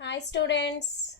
Hi students,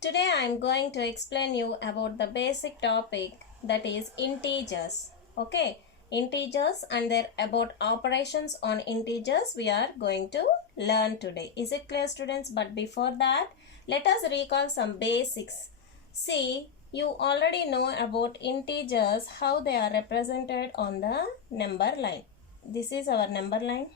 today I am going to explain you about the basic topic that is integers. Okay, integers and their about operations on integers we are going to learn today. Is it clear students? But before that, let us recall some basics. See, you already know about integers, how they are represented on the number line. This is our number line.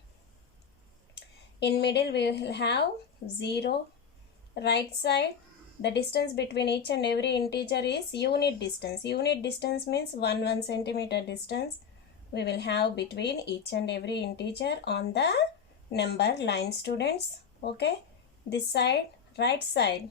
In middle we will have 0. Right side, the distance between each and every integer is unit distance. Unit distance means 1 centimeter distance we will have between each and every integer on the number line students. Okay, this side, right side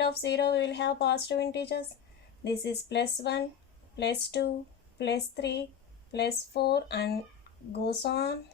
of 0 we will have positive integers. This is +1, +2, +3, +4 and goes on.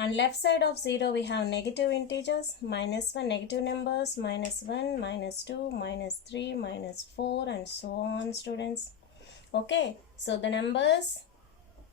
On left side of 0 we have negative integers, -1, negative numbers, -1, -2, -3, -4 and so on students. Okay, so the numbers,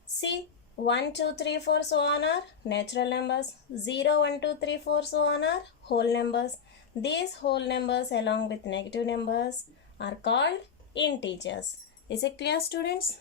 see 1, 2, 3, 4 so on are natural numbers, 0, 1, 2, 3, 4 so on are whole numbers. These whole numbers along with negative numbers are called integers. Is it clear students?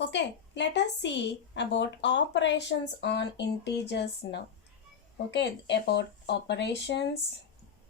Okay, let us see about operations on integers now. Okay, about operations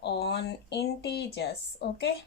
on integers. Okay,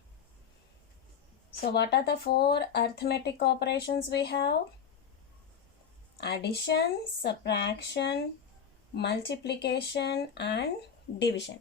so what are the 4 arithmetic operations we have? Addition, subtraction, multiplication and division.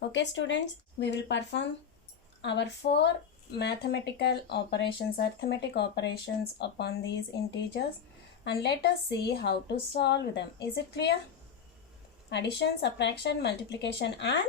Okay students, we will perform our 4 mathematical operations, arithmetic operations upon these integers and let us see how to solve them. Is it clear? Addition, subtraction, multiplication and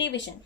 division.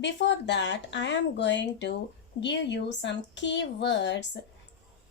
Before that, I am going to give you some keywords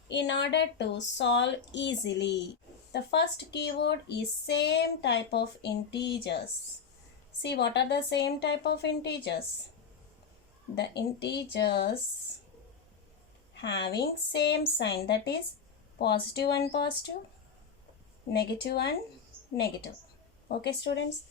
in order to solve easily. The first keyword is same type of integers. See, what are the same type of integers? The integers having same sign, that is positive and positive, negative and negative. Okay students,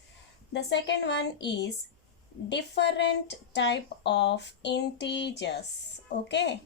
the second one is different type of integers. Okay,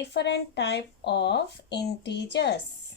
different type of integers.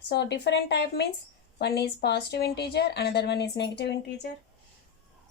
So different type means one is positive integer, another one is negative integer.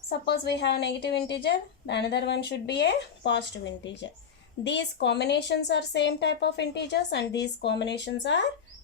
Suppose we have negative integer, the another one should be a positive integer. These combinations are same type of integers and these combinations are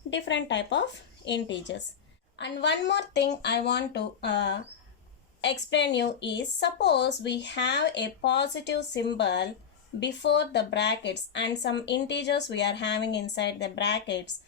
different type of integers. And one more thing I want to explain you is, suppose we have a positive symbol before the brackets and some integers we are having inside the brackets.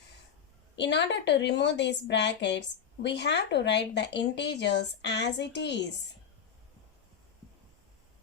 In order to remove these brackets, we have to write the integers as it is.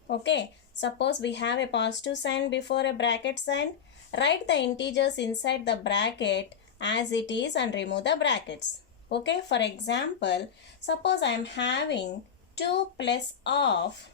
Okay, suppose we have a positive sign before a bracket sign. Write the integers inside the bracket as it is and remove the brackets. Okay, for example, suppose I am having 2 plus of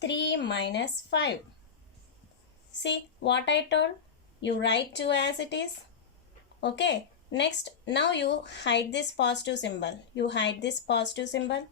3 minus 5. See what I told? You write 2 as it is. Okay, next, now you hide this positive symbol. You hide this positive symbol.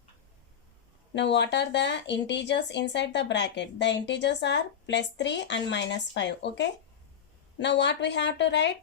Now what are the integers inside the bracket? The integers are +3 and -5. Okay. Now what we have to write?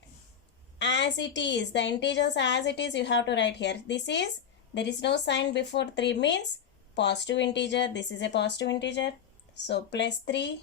As it is. The integers as it is you have to write here. This is, there is no sign before 3 means positive integer. This is a positive integer. So +3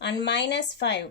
and -5.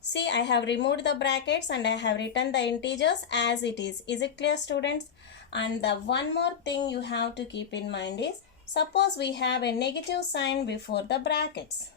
See, I have removed the brackets and I have written the integers as it is. Is it clear students? And the one more thing you have to keep in mind is, suppose we have a negative sign before the brackets.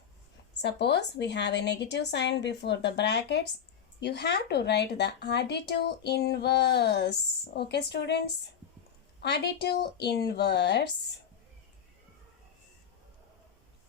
Suppose we have a negative sign before the brackets, you have to write the additive inverse. Okay students? Additive inverse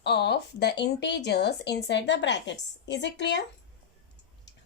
of the integers inside the brackets. Is it clear?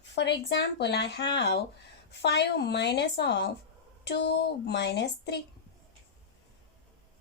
For example, I have 5 minus of 2 minus 3.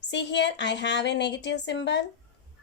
See here, I have a negative symbol,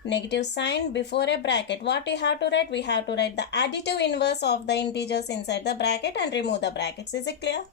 negative sign before a bracket. What we have to write? We have to write the additive inverse of the integers inside the bracket and remove the brackets. Is it clear?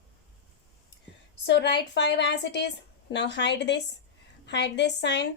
So write 5 as it is. Now hide this sign.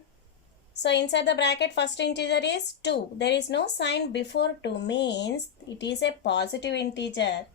So inside the bracket first integer is 2. There is no sign before 2 means it is a positive integer.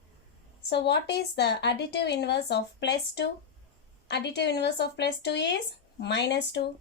So what is the additive inverse of plus 2? Additive inverse of plus 2 is minus 2.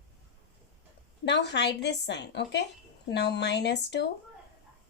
Now hide this sign, okay? Now minus 2.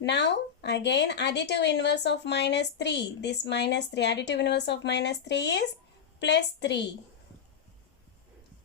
Now again additive inverse of minus 3. This minus 3, additive inverse of minus 3 is plus 3.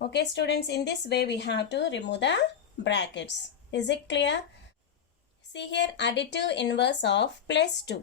Okay students, in this way we have to remove the brackets. Is it clear? See here, additive inverse of plus 2.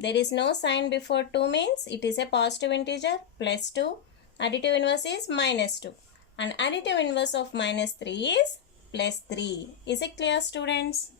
There is no sign before 2 means it is a positive integer. Plus 2. Additive inverse is minus 2. And additive inverse of minus 3 is plus 3. Is it clear students?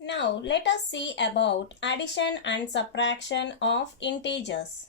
Now let us see about addition and subtraction of integers.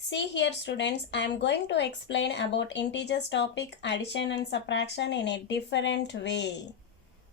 See here students, I am going to explain about integers topic, addition and subtraction in a different way.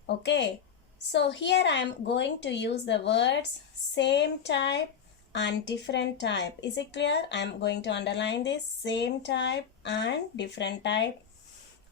Okay. So here I am going to use the words same type and different type. Is it clear? I am going to underline this, same type and different type.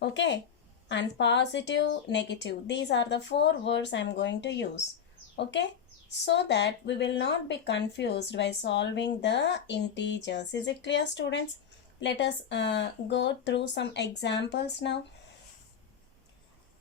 Okay. And positive, negative. These are the 4 words I am going to use. Okay. So that we will not be confused by solving the integers. Is it clear students? Let us go through some examples now.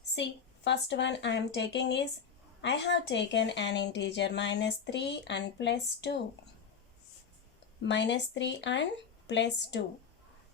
See, first one I am taking is, I have taken an integer minus 3 and plus 2. Minus 3 and plus 2.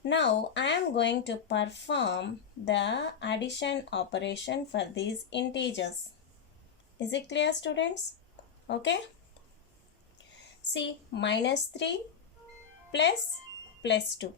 Now I am going to perform the addition operation for these integers. Is it clear students? Okay. See, minus 3 plus 2.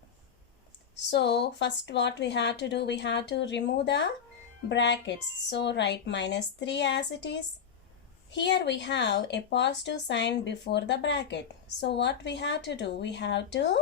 So first what we have to do, we have to remove the brackets. So write minus 3 as it is. Here we have a positive sign before the bracket. So what we have to do, we have to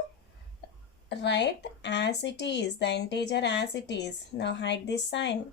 write as it is, the integer as it is. Now hide this sign.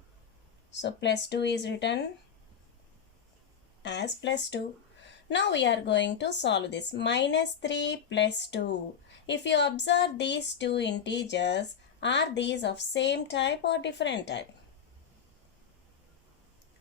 So plus 2 is written as plus 2. Now we are going to solve this. Minus 3 plus 2. If you observe these two integers, are these of same type or different type?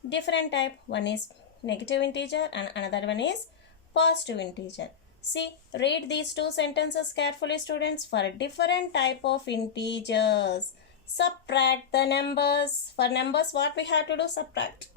Different type. One is negative integer and another one is positive integer. See, read these two sentences carefully students. For different type of integers, subtract the numbers. For numbers, what we have to do? Subtract.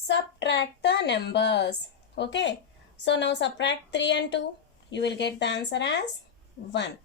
Subtract the numbers. Okay. So now subtract 3 and 2. You will get the answer as 1.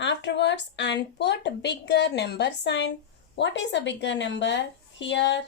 Afterwards, and put bigger number sign. What is a bigger number? Here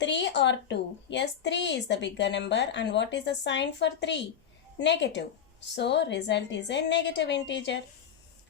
3 or 2? Yes, 3 is the bigger number. And what is the sign for 3? Negative. So result is a negative integer.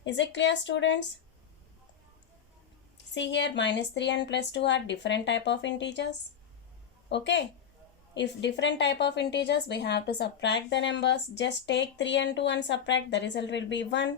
Is it clear students? See here, minus 3 and plus 2 are different type of integers. Okay. If different type of integers, we have to subtract the numbers. Just take 3 and 2 and subtract. The result will be 1.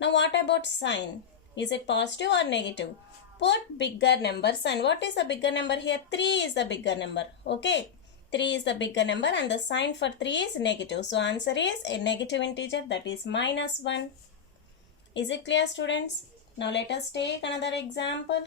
Now what about sign? Is it positive or negative? Put bigger number sign. What is the bigger number here? 3 is the bigger number. Okay. 3 is the bigger number and the sign for 3 is negative. So answer is a negative integer, that is minus 1. Is it clear students? Now let us take another example.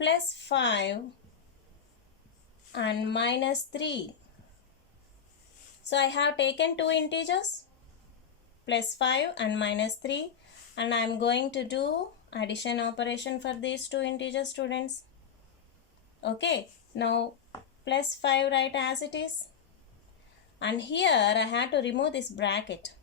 Plus 5 and minus 3. So I have taken two integers, plus 5 and minus 3, and I am going to do addition operation for these two integers students. Okay, now plus 5 write as it is, and here I have to remove this bracket.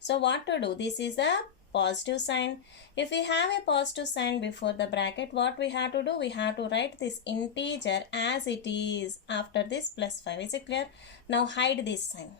So what to do? This is a positive sign. If we have a positive sign before the bracket, what we have to do? We have to write this integer as it is after this plus 5. Is it clear? Now hide this sign.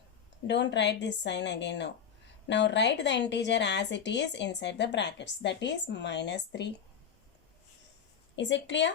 Don't write this sign again now. Now write the integer as it is inside the brackets. That is minus 3. Is it clear?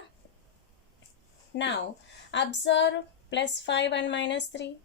Now observe plus 5 and minus 3.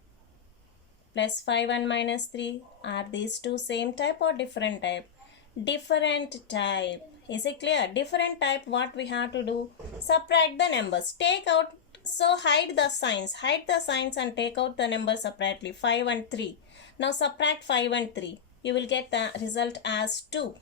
Plus 5 and minus 3. Are these two same type or different type? Different type. Is it clear? Different type, what we have to do? Subtract the numbers. Take out, so hide the signs. Hide the signs and take out the numbers separately. 5 and 3. Now subtract 5 and 3. you will get the result as 2.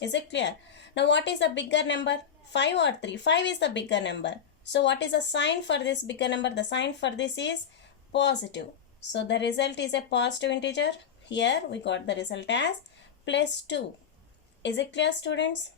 Is it clear? Now what is the bigger number? 5 or 3? 5 is the bigger number. So what is the sign for this bigger number? The sign for this is positive. So the result is a positive integer. Here we got the result as plus 2. Is it clear, students?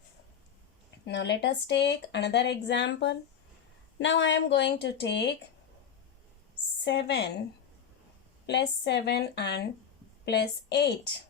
Now let us take another example. Now I am going to take 7 plus 7 and plus 8.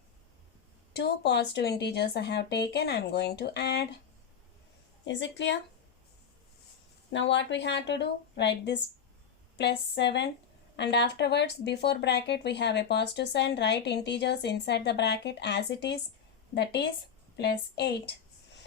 Two positive integers I have taken. I am going to add. Is it clear? Now what we have to do? Write this plus 7 and afterwards before bracket we have a positive sign. Write integers inside the bracket as it is, that is plus 8.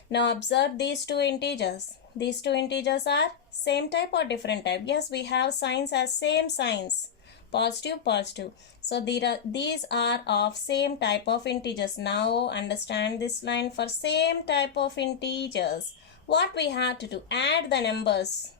Now observe these two integers. These two integers are same type or different type? Yes, we have signs as same signs. Positive, positive. So these are of same type of integers. Now understand this line. For same type of integers, what we have to do? Add the numbers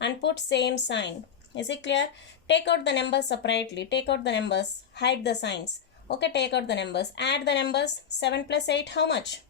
and put same sign. Is it clear? Take out the numbers separately. Take out the numbers. Hide the signs. Okay, take out the numbers. Add the numbers. 7 plus 8, how much?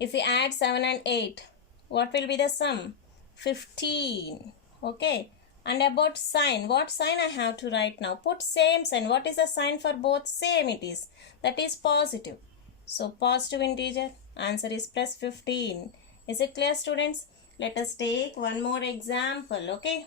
If we add 7 and 8, what will be the sum? 15. Okay. And about sign, what sign I have to write now? Put same sign. What is the sign for both? Same it is. That is positive. So positive integer. Answer is plus 15. Is it clear, students? Let us take one more example. Okay.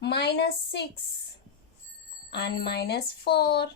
Minus 6 and minus 4.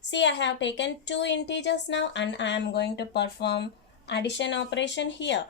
See, I have taken two integers now and I am going to perform addition operation here.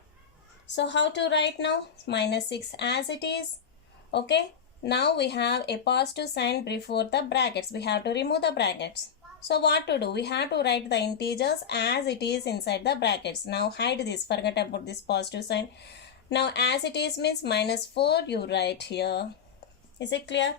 So how to write now? Minus 6 as it is. Okay. Now we have a positive sign before the brackets. We have to remove the brackets. So what to do? We have to write the integers as it is inside the brackets. Now hide this. Forget about this positive sign. Now as it is means minus 4 you write here. Is it clear?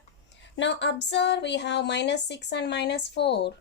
Now observe, we have minus 6 and minus 4.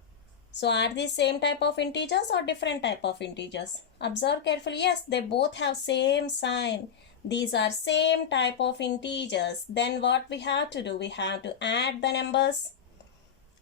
So are these same type of integers or different type of integers? Observe carefully. Yes, they both have same sign. These are same type of integers. Then what we have to do? We have to add the numbers.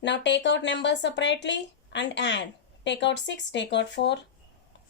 Now take out numbers separately and add. Take out 6, take out 4.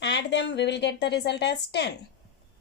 Add them, we will get the result as 10.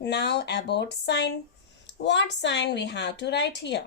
Now about sign. What sign we have to write here?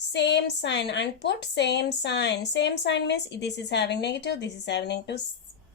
Same sign and put same sign. Same sign means this is having negative, this is having negative.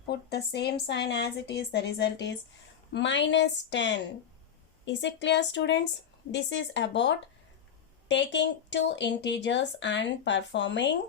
Put the same sign as it is. The result is minus 10. Is it clear, students? This is about taking two integers and performing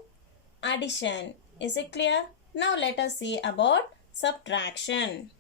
addition. Is it clear? Now let us see about subtraction.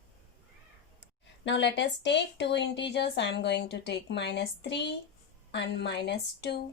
Now let us take two integers. I am going to take minus 3 and minus 2.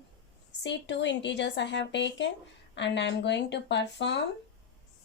See, two integers I have taken and I am going to perform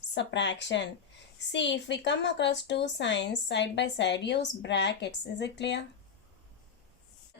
subtraction. See, if we come across two signs side by side, use brackets. Is it clear?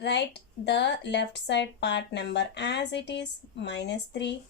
Write the left side part number as it is, minus 3.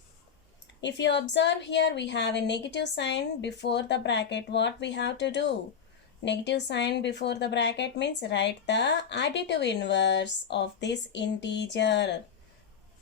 If you observe here, we have a negative sign before the bracket. What we have to do? Negative sign before the bracket means write the additive inverse of this integer.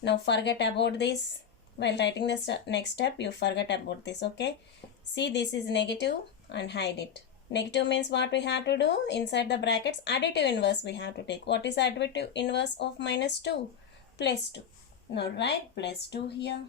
Now forget about this. While writing the next step, you forget about this. Okay. See, this is negative and hide it. Negative means what we have to do? Inside the brackets, additive inverse we have to take. What is additive inverse of minus 2? Plus 2. Now write plus 2 here.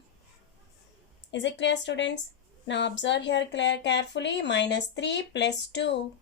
Is it clear, students? Now observe here carefully. Minus 3 plus 2.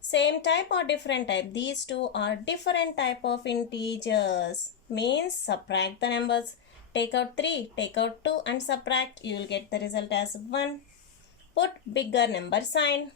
Same type or different type? These two are different type of integers. Means subtract the numbers. Take out 3, take out 2 and subtract. You will get the result as 1. Put bigger number sign.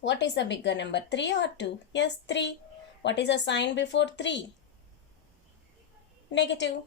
What is the bigger number? 3 or 2? Yes, 3. What is the sign before 3? Negative.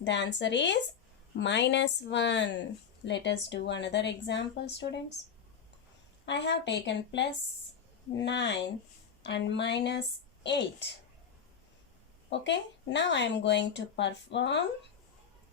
The answer is minus 1. Let us do another example, students. I have taken plus 9 and minus 8. Okay, now I am going to perform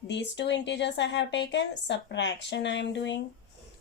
these two integers I have taken. Subtraction I am doing.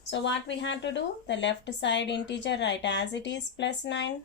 So what we have to do? The left side integer write as it is, plus 9.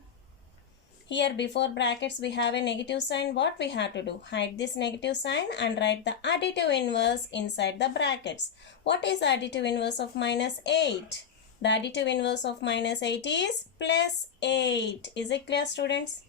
Here before brackets we have a negative sign. What we have to do? Hide this negative sign and write the additive inverse inside the brackets. What is the additive inverse of minus 8? The additive inverse of minus 8 is plus 8. Is it clear, students?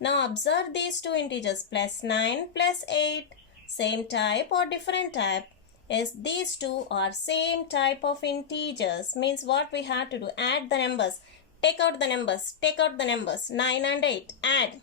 Now observe these two integers, plus 9 plus 8. Same type or different type? Yes, these two are same type of integers. Means what we have to do? Add the numbers. Take out the numbers. Take out the numbers. 9 and 8. Add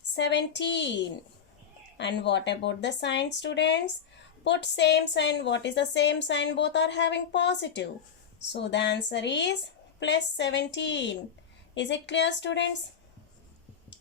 17. And what about the sign, students? Put same sign. What is the same sign? Both are having positive. So the answer is plus 17. Is it clear, students?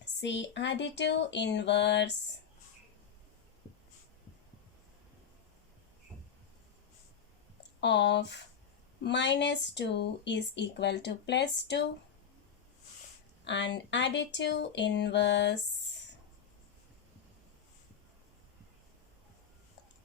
See, additive inverse of minus 2 is equal to plus 2, and additive inverse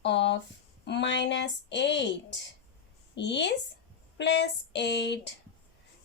of minus 8 is plus 8.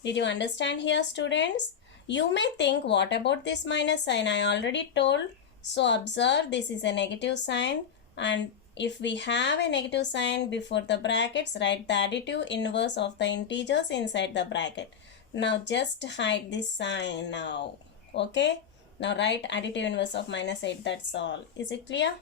Did you understand here, students? You may think, what about this minus sign? I already told. So observe, this is a negative sign, and if we have a negative sign before the brackets, write the additive inverse of the integers inside the bracket. Now just hide this sign now. Okay. Now write additive inverse of minus 8. That's all. Is it clear?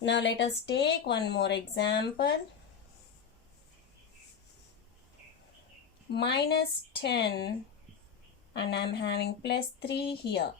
Now let us take one more example. Minus 10, and I am having plus 3 here,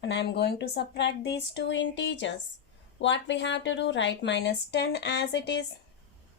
and I am going to subtract these two integers. What we have to do? Write minus 10 as it is.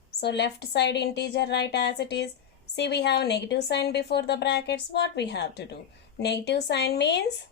So left side integer write as it is. See, we have negative sign before the brackets. What we have to do? Negative sign means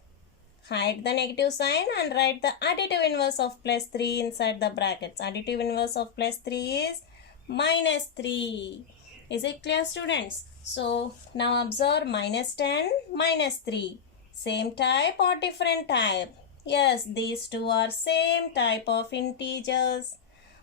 hide the negative sign and write the additive inverse of plus 3 inside the brackets. Additive inverse of plus 3 is minus 3. Is it clear, students? So now observe, minus 10, minus 3. Same type or different type? Yes, these two are same type of integers.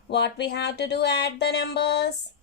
What we have to do? Add the numbers.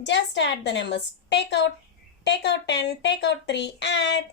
Just add the numbers. Take out 10, take out 3, add.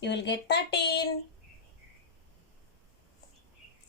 You will get 13.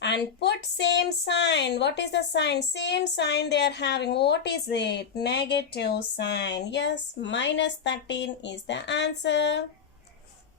And put same sign. What is the sign? Same sign they are having. What is it? Negative sign. Yes, minus 13 is the answer.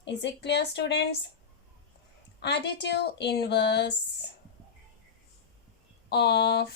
Is it clear, students? Additive inverse of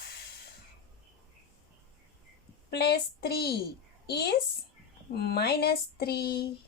plus 3 is minus 3.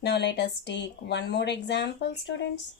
Now let us take one more example, students.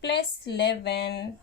Plus 11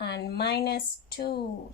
and minus 2.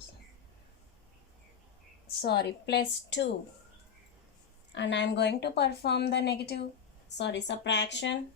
Sorry, plus 2. And I am going to perform the subtraction.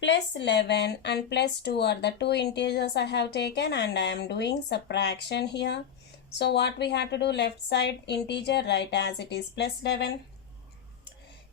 Plus 11 and plus 2 are the two integers I have taken, and I am doing subtraction here. So what we have to do? Left side integer write as it is, plus 11.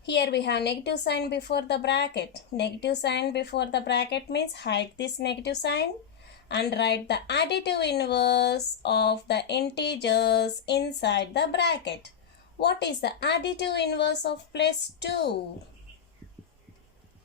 Here we have negative sign before the bracket. Negative sign before the bracket means hide this negative sign and write the additive inverse of the integers inside the bracket. What is the additive inverse of plus 2?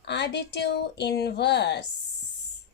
Additive inverse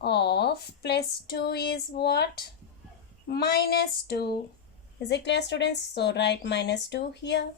of plus 2 is what? Minus 2. Is it clear, students? So write minus 2 here.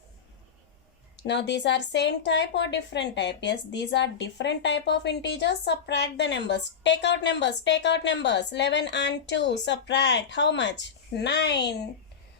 Now these are same type or different type? Yes, these are different type of integers. Subtract the numbers. Take out numbers. Take out numbers. 11 and 2. Subtract. How much? 9.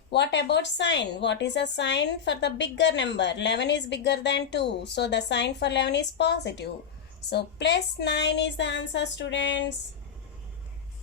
What about sign? What is a sign for the bigger number? 11 is bigger than 2. So the sign for 11 is positive. So plus 9 is the answer, students.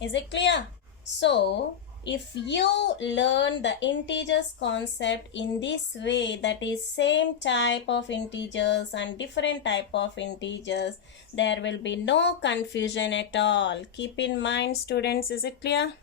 Is it clear? So if you learn the integers concept in this way, that is same type of integers and different type of integers, there will be no confusion at all. Keep in mind, students. Is it clear?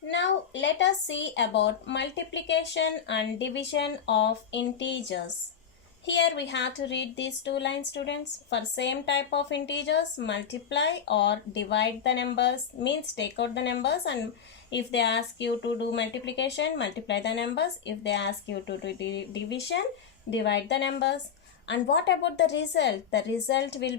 Now let us see about multiplication and division of integers. Here we have to read these two lines, students. For same type of integers, multiply or divide the numbers, means take out the numbers, and if they ask you to do multiplication, multiply the numbers. If they ask you to do division, divide the numbers. And what about the result? The result will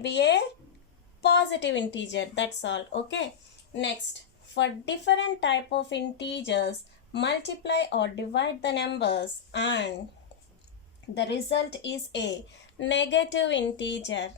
be a positive integer. That's all. Okay. Next, for different type of integers, multiply or divide the numbers and the result is a negative integer.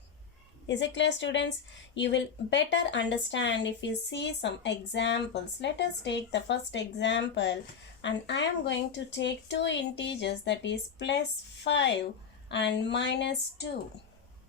Is it clear, students? You will better understand if you see some examples. Let us take the first example, and I am going to take two integers, that is plus 5 and minus 2.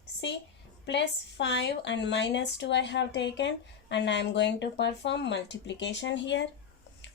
See, plus 5 and minus 2 I have taken, and I am going to perform multiplication here.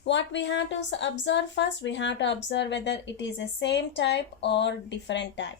What we have to observe first, we have to observe whether it is the same type or different type.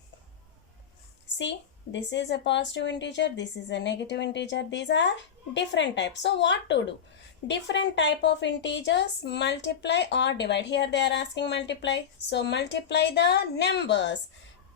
See, this is a positive integer, this is a negative integer, these are different types. So what to do? Different type of integers, multiply or divide. Here they are asking multiply. So multiply the numbers.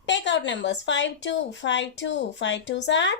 Take out numbers. 5, 2, 5, 2, 5 2s are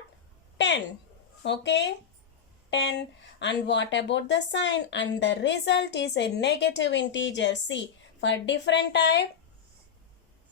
10. Okay, 10. And what about the sign? And the result is a negative integer. See, for different type,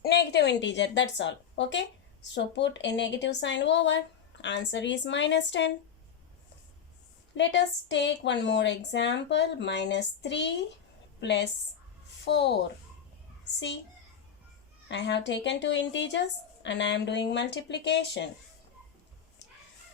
negative integer, that's all. Okay, so put a negative sign over. Answer is minus 10. Let us take one more example. Minus 3 plus 4. See, I have taken two integers and I am doing multiplication.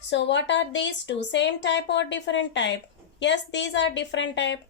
So what are these two? Same type or different type? Yes, these are different type.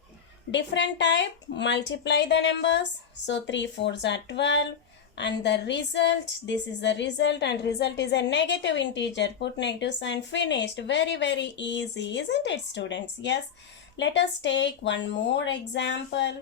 Different type, multiply the numbers. So 3 4s are 12. And the result, this is the result, and result is a negative integer. Put negative sign, finished. Very, very easy, isn't it, students? Yes. Let us take one more example.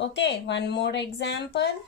Okay, one more example.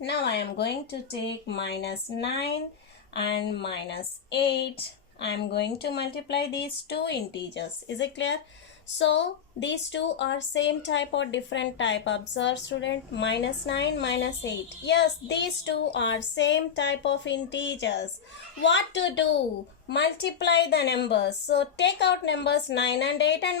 Now I am going to take minus 9 and minus 8. I am going to multiply these two integers. Is it clear? So these two are same type or different type. Observe, student. Minus 9, minus 8. Yes, these two are same type of integers. What to do? Multiply the numbers. So take out numbers 9 and 8 and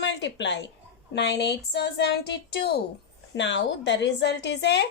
multiply. 9 8s are 72. Now the result is a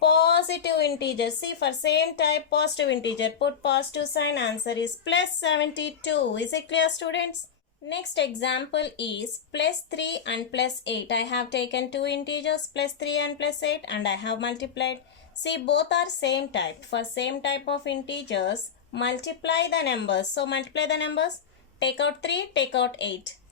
positive integer. See, for same type positive integer, put positive sign. Answer is plus 72. Is it clear, students? Next example is plus 3 and plus 8. I have taken two integers, plus 3 and plus 8, and I have multiplied. See, both are same type. For same type of integers, multiply the numbers. So multiply the numbers. Take out 3, take out 8.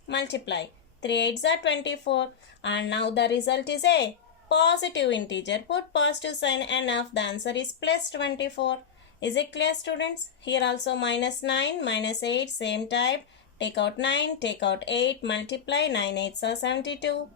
Multiply. 3 8s are 24. And now the result is a positive integer. Put positive sign enough. The answer is plus 24. Is it clear, students? Here also minus 9, minus 8, same type. Take out 9, take out 8, multiply. 9 8s are 72.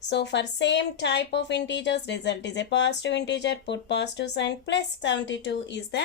So for same type of integers, result is a positive integer. Put positive sign, plus 72 is the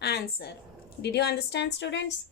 answer. Did you understand, students?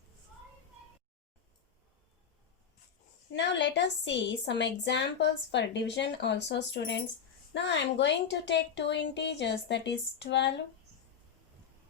Now let us see some examples for division also, students. Now I am going to take two integers, that is 12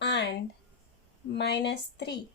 and minus 3.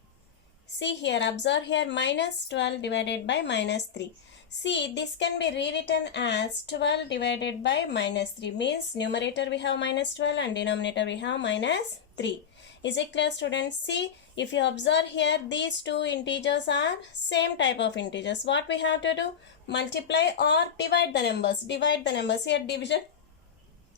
See here, observe here, minus 12 divided by minus 3. See, this can be rewritten as 12 divided by minus 3. Means numerator we have minus 12 and denominator we have minus 3. Is it clear, students? See, if you observe here, these two integers are same type of integers. What we have to do? Multiply or divide the numbers. Divide the numbers. Here division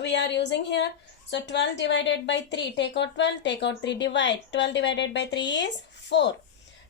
we are using here. So 12 divided by 3. Take out 12, take out 3, divide. 12 divided by 3 is 4.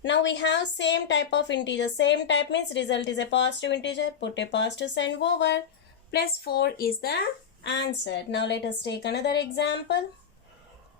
Now we have same type of integer. Same type means result is a positive integer. Put a positive sign over. Plus 4 is the answer. Now let us take another example.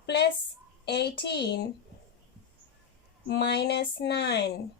Plus 18 minus 9.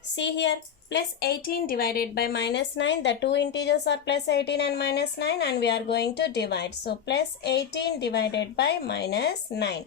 See here, plus 18 divided by minus 9. The two integers are plus 18 and minus 9, and we are going to divide. So plus 18 divided by minus 9.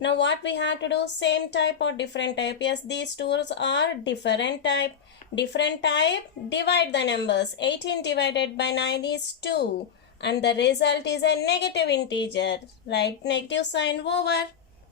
Now what we have to do? Same type or different type? Yes, these two are different type. Different type, divide the numbers. 18 divided by 9 is 2. And the result is a negative integer. Write negative sign over.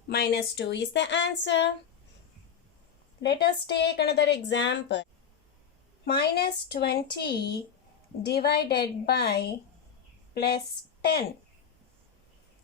Minus 2 is the answer. Let us take another example. Minus 20 divided by plus 10.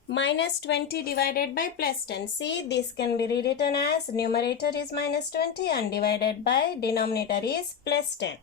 minus 20 divided by plus 10. See, this can be rewritten as numerator is minus 20 and divided by denominator is plus 10.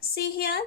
See here,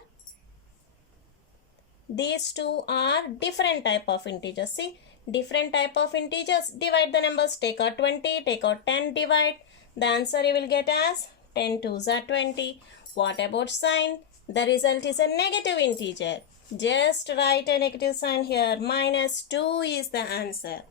these two are different type of integers. See, different type of integers. Divide the numbers. Take out 20, take out 10, divide. The answer you will get as 10 2s are 20. What about sign? The result is a negative integer. Just write a negative sign here. Minus 2 is the answer.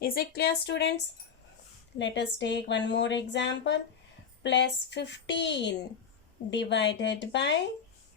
Is it clear, students? Let us take one more example. Plus 15 divided by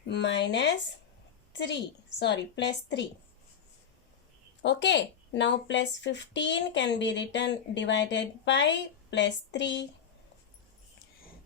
minus 3. Sorry, plus 3. Okay. Now plus 15 can be written divided by plus 3.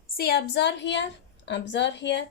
See, observe here. Observe here.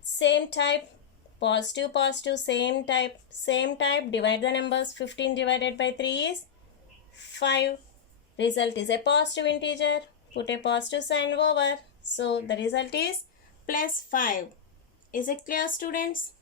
Same type. Positive, positive, same type. Same type. Divide the numbers. 15 divided by 3 is 5. Result is a positive integer. Put a positive sign over. So, the result is plus 5. Is it clear, students?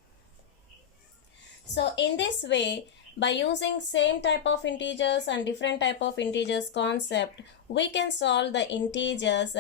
So, in this way, by using same type of integers and different type of integers concept, we can solve the integers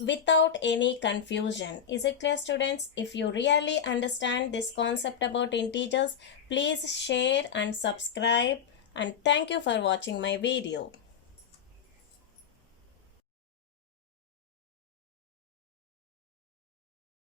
without any confusion. Is it clear, students? If you really understand this concept about integers, please share and subscribe, and thank you for watching my video.